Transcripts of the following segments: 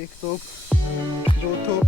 एक तोप, दो तोप।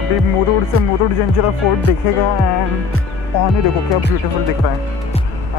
अभी मुरुड से मुरुड जंजीरा फोर्ट दिखेगा एंड पानी देखो क्या ब्यूटीफुल दिख रहा है।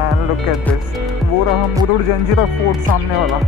एंड लुक एट दिस, वो रहा मुरुड जंजीरा फोर्ट सामने वाला।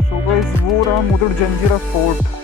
सो गाइस वो रहा मुरुड जंजीरा फोर्ट,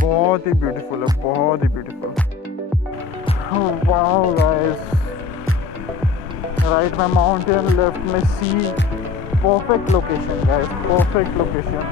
बहुत ही ब्यूटीफुल है, बहुत ही ब्यूटीफुल। वाओ गाइस, राइट में माउंटेन, लेफ्ट में sea, perfect location guys, perfect location.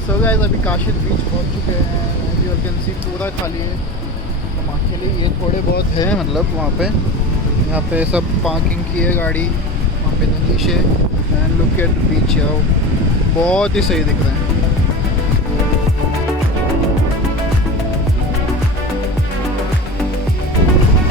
So guys अभी काशिद बीच पहुंच चुके हैं। एज यू कैन सी पूरा खाली है। हम अकेले, ये थोड़े बहुत है मतलब वहाँ पे, यहाँ पे सब पार्किंग की है गाड़ी, वहाँ पे नलीश है। एंड लुक एट बीच यार, बहुत ही सही दिख रहा है।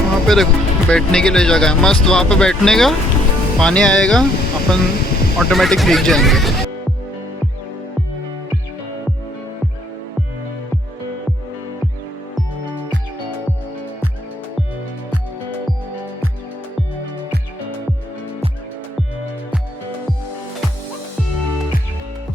वहाँ पे देखो बैठने के लिए जगह है मस्त, वहाँ पे बैठने का, पानी आएगा अपन ऑटोमेटिक भीग जाएंगे।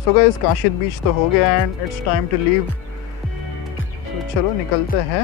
सो गाइस काशिद बीच तो हो गया and it's time to leave. तो चलो निकलते हैं।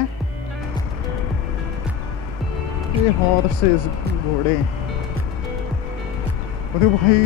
ये हॉर्सेस, घोड़े, अरे भाई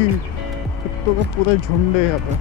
कुत्तों का पूरा झुंड है यहाँ पे।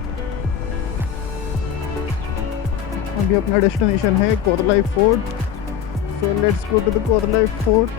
अभी अपना डेस्टिनेशन है Korlai fort, so let's go to the Korlai fort.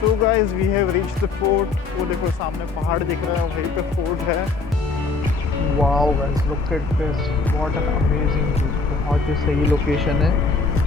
So guys we have reached the fort. वो देखो सामने पहाड़ दिख रहा है, वहीं पे फोर्ट है। Wow guys look at this, what an amazing view, बहुत ही सही लोकेशन है।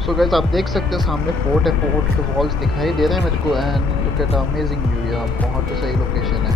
सो गाइस आप देख सकते हैं सामने फोर्ट है, फोर्ट के वॉल्स दिखाई दे रहे हैं मेरे को। And look eight amazing view, यहाँ बहुत ही सही लोकेशन है।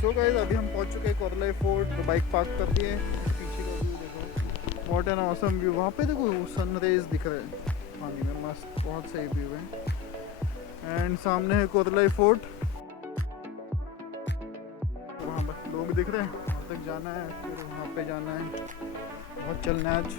सो गाइस अभी हम पहुंच चुके हैं कोरलाई फोर्ट। बाइक पार्क कर दिए, पीछे का व्यू देखो, व्हाट एन ऑसम व्यू। वहाँ पे देखो सनराइज दिख रहा है पानी में, मस्त, बहुत सही व्यू है। एंड सामने है कोरलाई फोर्ट, वहाँ बस लोग दिख रहे हैं, वहाँ तक जाना है, फिर वहाँ पे जाना है, बहुत चलना है आज।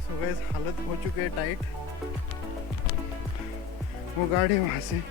सो गाइस हालत हो चुकी है टाइट। वो गाड़ी वहाँ से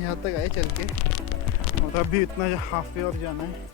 यहाँ तक आए चल के, और अभी इतना हाफ वे और जाना है,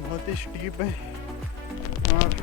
बहुत ही स्टीप है। और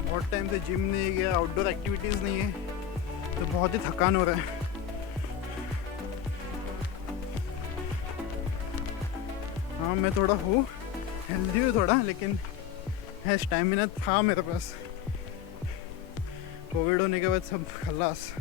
बहुत टाइम से जिम नहीं गया, आउटडोर एक्टिविटीज़ नहीं है, तो बहुत ही थकान हो रहा है। हाँ मैं थोड़ा हूँ हेल्दी हूँ थोड़ा, लेकिन है स्टैमिना था मेरे पास। कोविड होने के बाद सब खलास।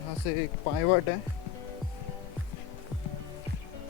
यहाँ से एक पाइवट है,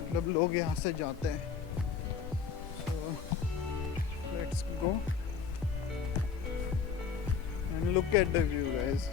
मतलब लोग यहाँ से जाते हैं। सो let's go and look at the view guys.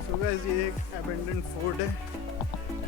So guys ये एक अबेंडन फोर्ट है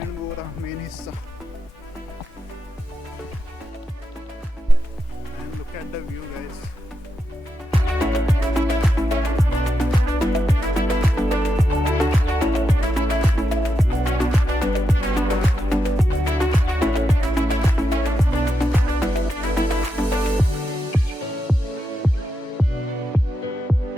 एंड वो रहा मेन हिस्सा। And look at the view guys.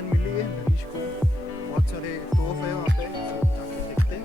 मिली है अदीश को, बहुत सारे तोफ है वहाँ पे, जाके देखते हैं।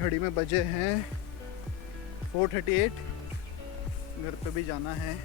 घड़ी में बजे हैं 4:38। घर पे भी जाना है।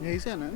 यही से है ना?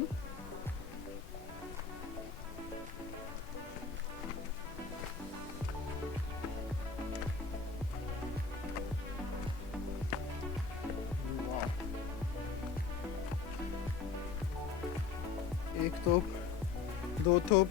एक तोप, दो तोप,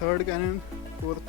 थर्ड कैनन, फोर्थ।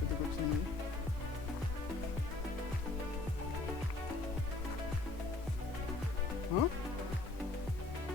तो कुछ नहीं है। हाँ?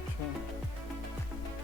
अच्छा,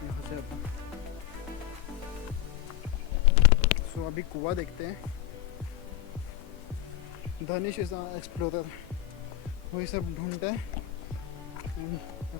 यहाँ से आता। सो अभी कुआं देखते हैं। धनिश इज एक्सप्लोरर, वही सब ढूंढता है।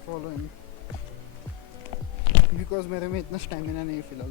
फॉलो हिम बिकॉज मेरे में इतना स्टेमिना नहीं है फिलहाल।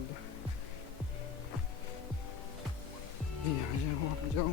तो आ जाओ आ जाओ।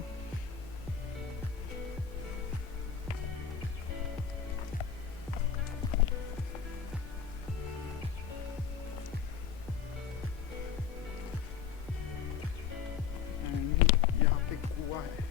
यहाँ पे कुआं है।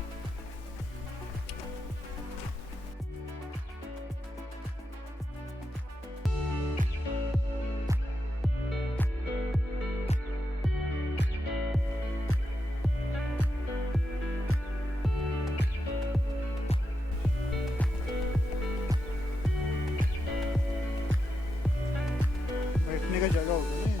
का जगह होगा ये।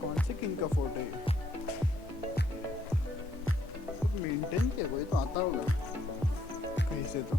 कौन से किंग का फोर्ट है ये? सब मेंटेन किया, कोई तो आता होगा कहीं से तो।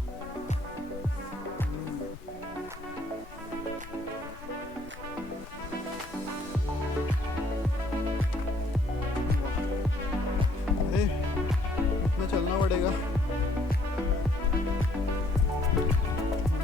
अरे इतना चलना पड़ेगा।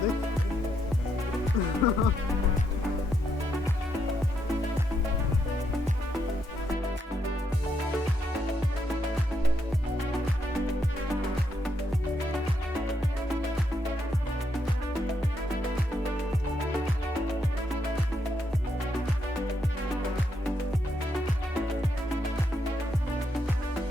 देख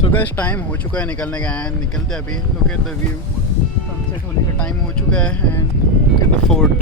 सो गाइस टाइम हो चुका है निकलने का। एंड निकलते अभी। Look at the view, sunset होने का टाइम हो चुका है। And look at the fort,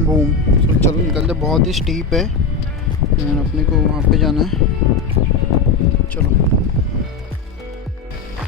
boom. So चलो निकलते। बहुत ही स्टीप है एंड अपने को वहाँ पे जाना है। चलो।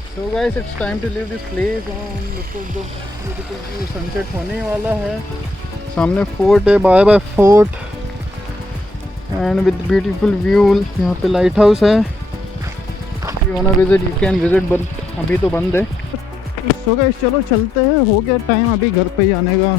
So guys it's time to leave this place. Sunset होने वाला है। सामने फोर्ट है, bye bye fort and with beautiful view. यहाँ पे लाइट हाउस है। You wanna visit you can visit, but अभी तो बंद है। सो गाइस चलो चलते हैं। हो गया टाइम अभी घर पे जाने का।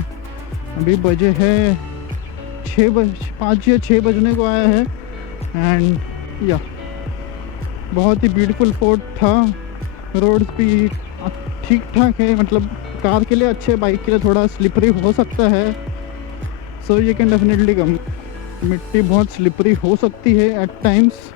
अभी बजे है 5 या 6 बजने को आया है। एंड या बहुत ही ब्यूटीफुल फोर्ट था। रोड भी ठीक ठाक है, मतलब कार के लिए अच्छे, बाइक के लिए थोड़ा स्लिपरी हो सकता है। So you can definitely come. मिट्टी बहुत स्लिपरी हो सकती है at times.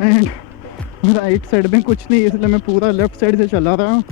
And right side में कुछ नहीं, इसलिए मैं पूरा लेफ्ट साइड से चला रहा हूँ।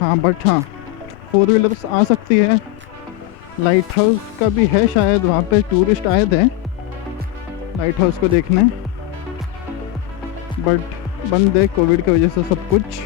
हाँ बट हाँ 4 व्हीलर्स आ सकती है। लाइट हाउस का भी है शायद, वहाँ पे टूरिस्ट आए थे लाइट हाउस को देखने, बट बंद है कोविड की वजह से सब कुछ।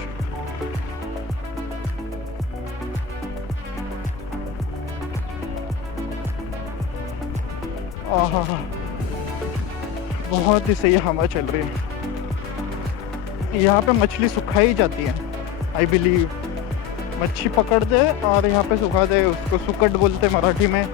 बहुत ही सही हवा चल रही है। यहाँ पे मछली सुखाई जाती है आई बिलीव, मच्छी पकड़ते और यहाँ पे सुखाते, उसको सुकट बोलते मराठी में,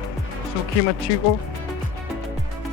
सूखी मच्छी को।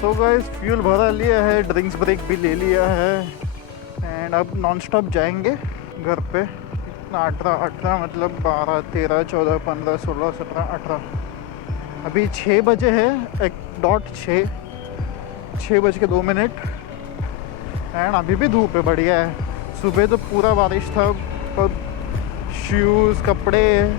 सो गाइस फ्यूल भरा लिया है, ड्रिंक्स ब्रेक भी ले लिया है एंड अब नॉन स्टॉप जाएंगे घर पे। इतना 18 मतलब 12 13 14 15 16 17 18, अभी 6 बजे है, 6:02 एंड अभी भी धूप है, बढ़िया है। सुबह तो पूरा बारिश था, पर शूज़ कपड़े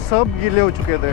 सब गीले हो चुके थे।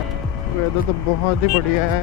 वेदर तो बहुत ही बढ़िया है।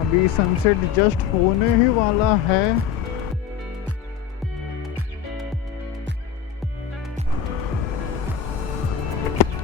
अभी सनसेट जस्ट होने ही वाला है।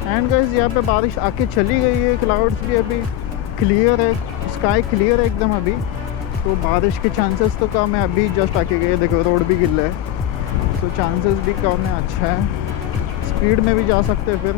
एंड गाइस यहाँ पे बारिश आके चली गई है, क्लाउड्स भी अभी क्लियर है, स्काई क्लियर है एकदम अभी, तो बारिश के चांसेस तो कम है। अभी जस्ट आके गए, देखो रोड भी गिल्ला है, तो चांसेस भी कम है, अच्छा है। स्पीड में भी जा सकते हैं फिर।